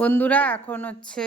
বন্ধুরা এখন হচ্ছে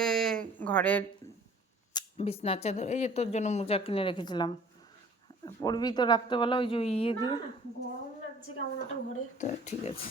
ঘরের বিছনার চাদর, এই যে তোর জন্য মোজা কিনে রেখেছিলাম, পড়বি তো রাত্রেবেলা ওই যে ইয়ে দিয়ে। গরম লাগছে কেমন একটা ঘরে, তো ঠিক আছে,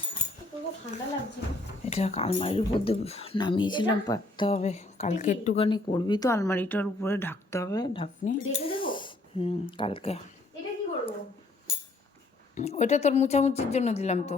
ঠান্ডা লাগছে। এটা আলমারির উপর দিয়ে নামিয়েছিলাম, পাততে হবে কালকে একটুখানি, করবি তো আলমারিটার উপরে ঢাকতে হবে, ঢাকনি রেখে দেবো। কালকে। এটা কি করবো? ওইটা তোর মুছামুছির জন্য দিলাম তো,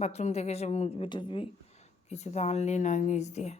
বাথরুম থেকে সব মুছবি টুছবি, কিছু তো আনলি না নিচ দিয়ে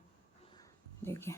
দেখে।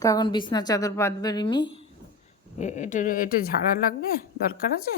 তো এখন বিছনার চাদর পাতবে রিমি, এটা এটা ঝাড়া লাগবে, দরকার আছে।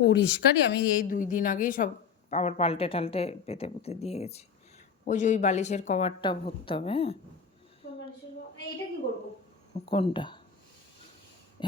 পরিষ্কারই আমি এই 2 দিন আগেই সব আবার পাল্টে টাল্টে পেতে পুঁতে দিয়ে গেছি। ওই যে ওই বালিশের কভারটা ভরতে হবে। হ্যাঁ, এটা কি করবো? কোনটা?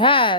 হ্যাঁ,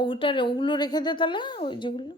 ওইটার ওগুলো রেখে দে তাহলে, ওই যেগুলো।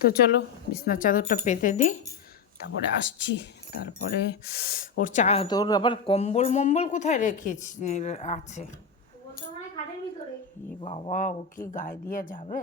তো চলো বিছনার চাদরটা পেতে দিই, তারপরে আসছি। তারপরে ওর তোর আবার কম্বল মম্বল কোথায় রেখেছি আছে? এ বাবা, ও কি গায়ে দিয়ে যাবে?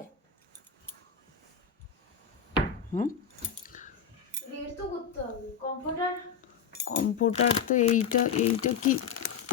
কম্পিউটার তো এইটা এইটা কি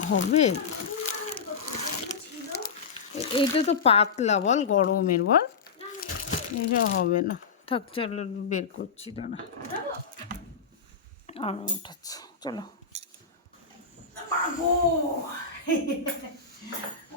হবে? এইটা তো পাতলা, বল গরমের, বল এটা হবে না। থাক, চলো বের করছি, দাঁড়া আমি উঠাচ্ছি, চলো।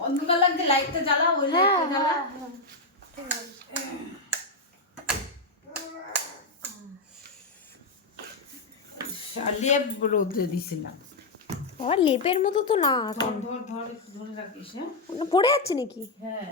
অন্ধকার লাগছে, লাইটটা জ্বালা, ওই লাইটটা জ্বালা। লেপ রোদে দিছিলাম। বাবা লেপের মতো তো না, ধর ধর ধর, একটু ধরে রাখিস। হ্যাঁ, পড়ে যাচ্ছে নাকি? হ্যাঁ,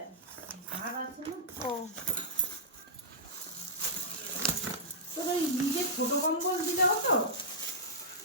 আর আছে না। ও তোর ওই নিজের ছোট কম্বল দিতে হতো।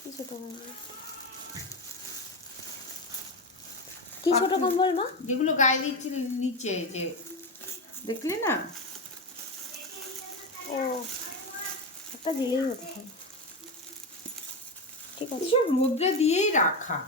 কি ছোট কম্বল? কি ছোট কম্বল মা? যেগুলো গায়ে দিচ্ছিল নিচে, যে দেখলি না? ও একটা দিলেই হতো। ঠিক আছে, এসব রোদ্রে দিয়েই রাখা,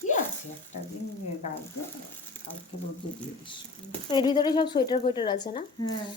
কি আছে একটা দিন গায়ে দিয়ে, কালকে রোদ্রে দিয়ে দিস। এর ভিতরে সব সোয়েটার ফোয়েটার আছে না? হ্যাঁ,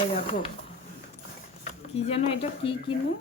এই দেখো কি যেন, এটা কি কিনে,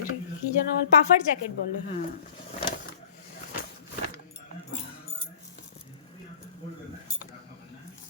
এটা কি যেন আমার পাফার জ্যাকেট বলে। হ্যাঁ,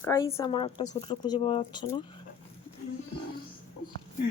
গাইস আমার একটা সোয়েটার খুঁজে পাওয়া যাচ্ছে না।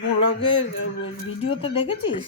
ব্লগে ভিডিওতে দেখেছিস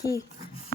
কি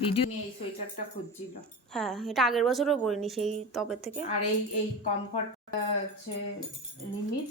ভিডিও নিয়ে এই সোয়েটারটা খুঁজছিল। হ্যাঁ, এটা আগের বছরও পরিনি, সেই তবে থেকে। আর এই এই কমফর্টটা হচ্ছে রিমির।